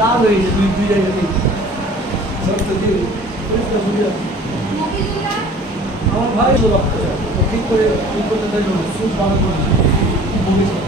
জাল হয়েছে দুই জায়গাতেই আমার ভাই তো রক্ত ঠিক করে করতে সুপ ভালো করে ভবিষ্যৎ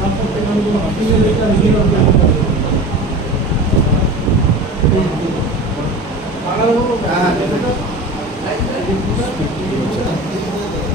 তারপর থেকে আমি কোনো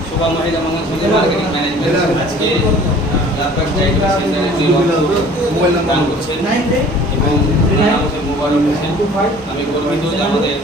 শোভা মহিলা মঙ্গল সমিতি মার্কেটিং ম্যানেজমেন্ট আজকে লাভবাগ চাইল্ড সেন্টারে দান করছেন এবং মোবাইল দিচ্ছেন। আমি গর্বিত যে আমাদের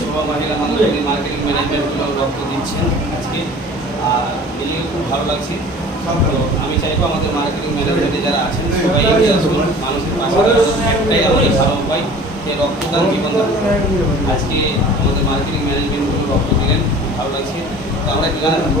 শোভা মহিলা মঙ্গল সমিতি মার্কেটিং ম্যানেজমেন্টগুলো রক্ত দিচ্ছেন আজকে, আর নিজেকে খুব ভালো লাগছে। তো আমি চাইবো আমাদের মার্কেটিং ম্যানেজমেন্টে যারা আছেন সবাই এগিয়ে আসুন, মানুষের পাশে একটাই আমাদের ভালো উপায় যে রক্তদান জীবনদান। আজকে আমাদের মার্কেটিং ম্যানেজমেন্টগুলো রক্ত দিলেন, ভালো লাগছে। তো আমরা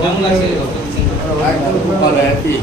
কেমন লাগছে রক্ত দিচ্ছেন? একদম খুব ভালো, হ্যাপি।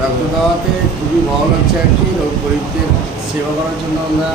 রক্ত দেওয়াতে খুবই ভালো লাগছে আর কি, গরিবদের সেবা করার জন্য আমরা।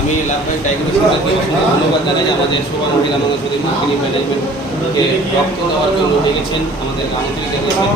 আমি লাভবাই ডায়াগনোসিসকে ধন্যবাদ জানাই আমাদের শোভা মহিলা মঙ্গল সমিতি মার্কেটিং ম্যানেজমেন্টকে রক্ত দেওয়ার জন্য ডেকেছেন, আমাদের আমন্ত্রণ জানিয়েছেন।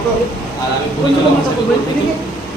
আর আমি পরিচালক হিসেবে গর্বিত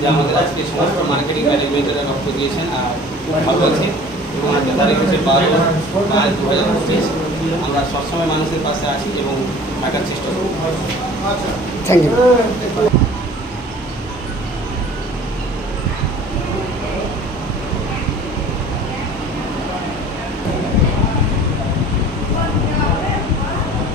যে আমাদের আজকে সমস্ত মার্কেটিং ম্যানেজমেন্টেরা রক্ত দিয়েছেন, আর খুব ভালো লাগছে। এবং একটা তারিখ হচ্ছে 12/5/2025। আমরা সবসময় মানুষের পাশে আছি এবং থাকার চেষ্টা করব। Thank you.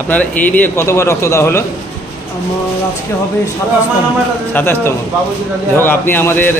আপনার এই নিয়ে কতবার রক্ত দেওয়া হলো? আমার আজকে হবে 27তম। হোক, আপনি আমাদের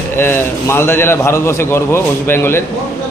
মালদা জেলার ভারতবর্ষে গর্ব, ওয়েস্ট বেঙ্গলের।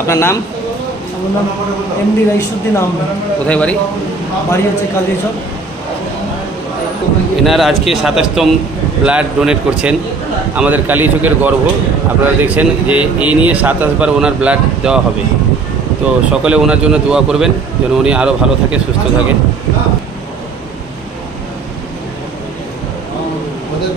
আপনার নাম? আমার নাম এমডি রাইসুদ্দিন আহমেদ। কোথায় বাড়ি? বাড়ি হচ্ছে কালিয়াচক। এনার আজকে 27তম ব্লাড ডোনেট করছেন, আমাদের কালিয়াচকের গর্ব। আপনারা দেখছেন যে এই নিয়ে 27 বার ওনার ব্লাড দেওয়া হবে। তো সকলে ওনার জন্য দোয়া করবেন যেন উনি আরও ভালো থাকে, সুস্থ থাকে।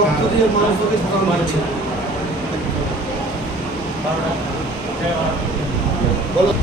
রক্ত দিয়ে মানুষকে সকাল মারছে।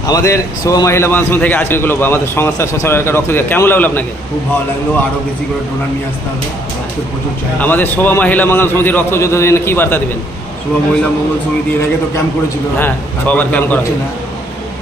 আমাদের শোভা মহিলা মানুষ থেকে আজকে আমাদের সংস্থা সোশ্যাল ওয়ার্কার রক্ত দিয়ে কেমন লাগলো আপনাকে? খুব ভালো লাগলো, আরও বেশি করে ডোনার নিয়ে আসতে হবে, রক্তের প্রচুর চাই। আমাদের শোভা মহিলা মঙ্গল সমিতির রক্ত যোদ্ধাদের জন্য কী বার্তা দেবেন? শুভ মহিলা মঙ্গল সমিতি এর আগে তো ক্যাম্প করেছিল, হ্যাঁ, তারপর সবার ক্যাম্প করা হচ্ছে না।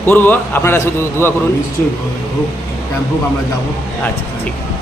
করবো, আপনারা শুধু দোয়া করুন। নিশ্চয়ই হোক, ক্যাম্প হোক, আমরা যাবো। আচ্ছা, ঠিক আছে।